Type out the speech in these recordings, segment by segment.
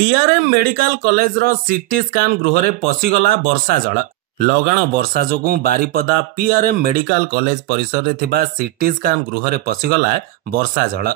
PRM medical college रो CT scan गृह रे पशिगला वर्षा जल। लगाण वर्षा जोगु बारिपदा पीआरएम मेडिकल कॉलेज परिसर रे थिबा सीटी स्कैन गृह रे पशिगला वर्षा जल।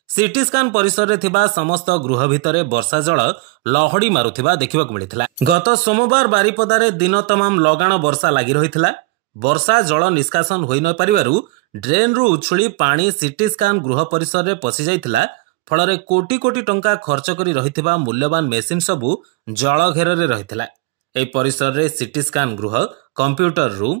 सीटी स्कैन परिसर रे थिबा समस्त गृह भितरे वर्षा जल लहड़ी मारुथिबा देखिबाकु मिलिथिला। गत सोमवार बारिपदा रे दिन तमाम लगाण वर्षा लागि रहिथिला। वर्षा जल निष्कासन होई न परिवारु ड्रेन रु उछुली पानी सीटी स्कैन गृह परिसर रे पसि जाइथिला। फल कोटी कोटी टंका खर्च करी रहिथिबा मूल्यवान मेसिन सबू जल घेर रे रहिथिला। ए परिसर रे सीटी स्कैन गृह, computer room,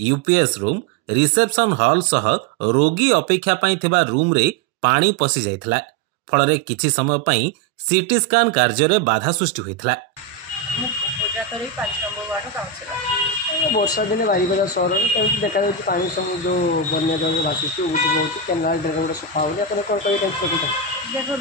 UPS room, reception hall सह रोगी अपेक्षा पाई थिबा रूम रे पानी पसि जाइथिला। फल रे किछि समय पाई सीटी स्कैन कार्य रे बाधा सृष्टि होइथिला। वर्षा दिन बारिपदा सहर देखा पानी सब जो बन्या जल भाषुची बहुत केनाल ड्रेन गुड़ा सफा हो कौन देखो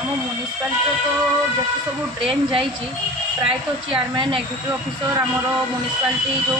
आम म्यूनिसिपालिटी तो जिते सब ड्रेन जाइए प्रायतः चेयरमैन एग्जीक्यूटिव ऑफिसर आमर म्यूनिसिपालिटी जो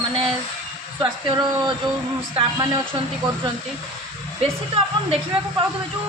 माने स्वास्थ्य जो स्टाफ मैंने अच्छा बेसी तो आप देखा पाते जो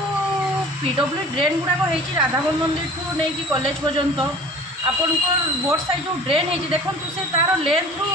पीडब्ल्यू ड्रेन गुड़ाक राधामोहन मंदिर ठूँ नहीं कॉलेज पर्यंत आपण बोर्ड साइड जो ड्रेन है देखो से तार लेंथ रु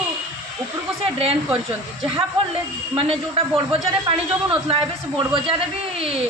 ऊपर को से ड्रेन कर जहाँफल माने जोटा बड़ बजार पानी जमु नाला से बड़ बजार भी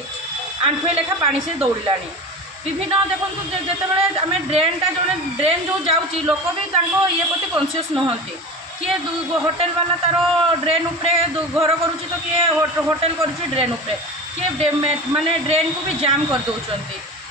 आंठुए लेखा पानी से दौड़ा विभिन्न देखो जितेबाला आम ड्रेनटा जो ड्रेन जो जाऊँगी लोक भी ये प्रति कन्सीयस नहंती किए होटेल वाला तार ड्रेन उपरे घर करुच्ची तो किए होटेल करुच्ची ड्रेन उपरे किए माने ड्रेन को भी जाम कर दौरान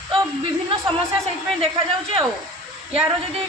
तो विभिन्न समस्या से देखा जाऊँ यार जदि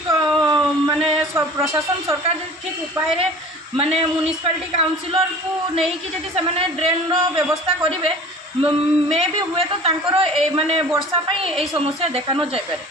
माने प्रशासन सरकार जो ठीक उपाय रे माने म्यूनिसिपालिटी काउंसिलर को नहीं कि से माने ड्रेन रो व्यवस्था करेंगे मे भी हुए तो तांकर माने वर्षा पाई ए समस्या देखा न जाय पारे।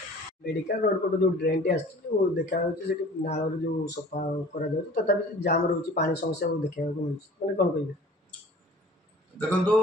मेडिकल रोड पर जो ड्रेन टी आसी वो देखा नाल जो सफा करा जाउछ तथापि जाम रहउछ पानी समस्या वो देखा को माने कोन कहिबे देखंतु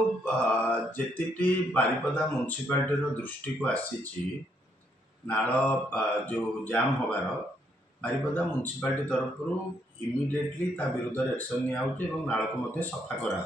जेतिटी बारिपदा म्युनिसिपालिटी रो दृष्टि को आसीची नाल जो जाम हबार बारिपदा म्युनिसिपालिटी तरफ इमिडिएटली ता विरुद्ध एक्शन निया नाल को सफा करा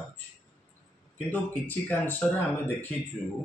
किंतु किछि कांसरे आमे देखिचु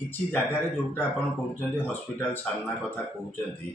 किछि जगार जोटा आपण कहउचंदी हॉस्पिटल सामना कथा कहउचंदी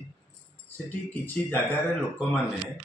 सेठी किछि जगार लोक माने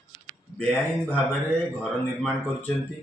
बेआईन भाबरे घर निर्माण करचंती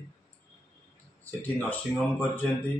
सेठी नर्सिंग होम करचंती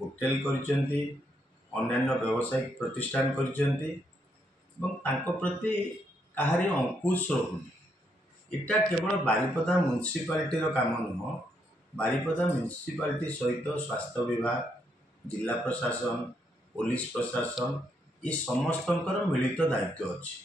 होटेल करचंती अन्यान्य व्यावसायिक प्रतिष्ठान करचंती प्रति कहारी अंकुश रहुनी। इटा केवल बारिपदा म्युनिसिपालिटी काम नुह बारिपदा म्युनिसिपालिटी सहित स्वास्थ्य विभाग, जिला प्रशासन, पुलिस प्रशासन ये समस्त मिलित दायित्व अच्छी।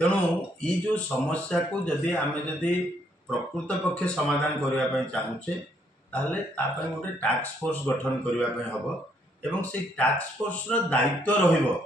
तेणु ये जो समस्या को जदि आम जदि प्रकृत पक्षे समाधान करने चाहूचे ताहले तापय गोटे टास्क फोर्स गठन करने हम एवं से टास्क फोर्स दायित्व रहिबो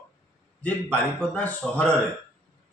जे बारिपदा सहर रे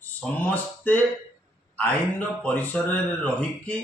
समस्ते आईन परिसर रहीकि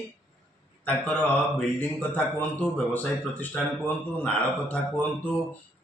ताकर बिल्डिंग कथा कहतु, व्यवसाय प्रतिष्ठान कहतु, नाल कथा कहतु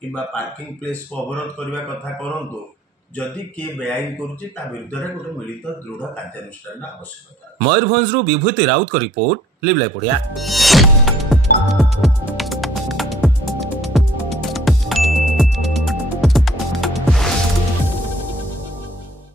कि पार्किंग प्लेस को अवरोध करने कथा करतु जदि किए बेआईन करुच्ची ता विरुद्ध गोटे मिलित दृढ़ कार्यानुष्ठान आवश्यकता। मयूरभंज विभूति राउत रिपोर्ट लिवलाईपड़िया।